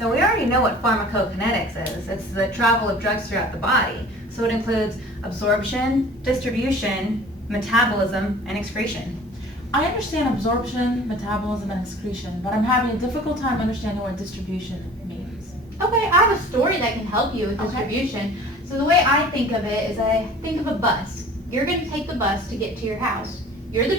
so we already know what pharmacokinetics is. It's the travel of drugs throughout the body. So it includes absorption, distribution, metabolism, and excretion. I understand absorption, metabolism, and excretion, but I'm having a difficult time understanding what distribution means. Okay, I have a story that can help you with Okay. distribution. So the way I think of it is I think of a bus. You're going to take the bus to get to your house. You're the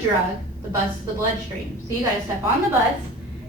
drug, the bus is the bloodstream. So you got to step on the bus,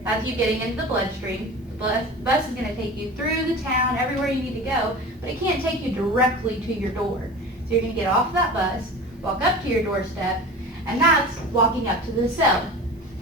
that's you getting into the bloodstream. The bus is going to take you through the town, everywhere you need to go, but it can't take you directly to your door. So you're going to get off that bus, walk up to your doorstep, and that's walking up to the cell.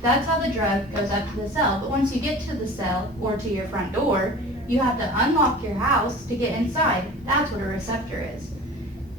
That's how the drug goes up to the cell. But once you get to the cell or to your front door, you have to unlock your house to get inside. That's what a receptor is.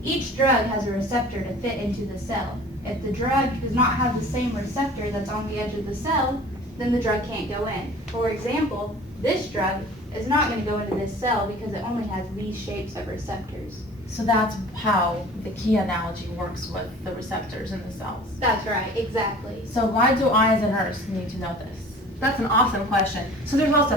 Each drug has a receptor to fit into the cell. If the drug does not have the same receptor that's on the edge of the cell, then the drug can't go in. For example, this drug is not going to go into this cell because it only has these shapes of receptors. So that's how the key analogy works with the receptors in the cells. That's right, exactly. So why do I as a nurse need to know this? That's an awesome question. So there's also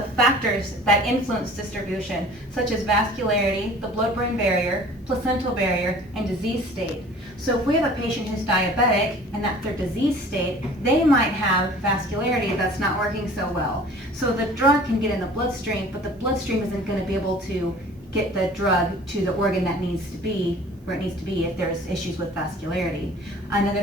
factors that influence distribution, such as vascularity, the blood-brain barrier, placental barrier, and disease state. So if we have a patient who's diabetic and that's their disease state, they might have vascularity that's not working so well. So the drug can get in the bloodstream, but the bloodstream isn't going to be able to get the drug to the organ that needs to be where it needs to be if there's issues with vascularity. Another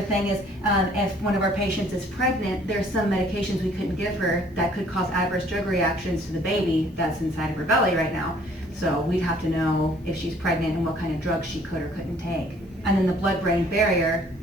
thing is if one of our patients is pregnant, there's some medications we couldn't give her that could cause adverse drug reactions to the baby that's inside of her belly right now. So we'd have to know if she's pregnant and what kind of drugs she could or couldn't take. And then the blood-brain barrier,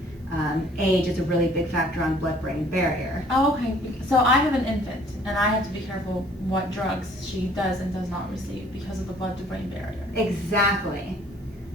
age is a really big factor on blood-brain barrier. Oh, okay. So I have an infant, and I have to be careful what drugs she does and does not receive because of the blood-to-brain barrier. Exactly.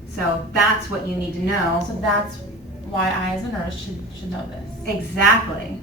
So that's what you need to know. So that's why I, as a nurse, should know this. Exactly.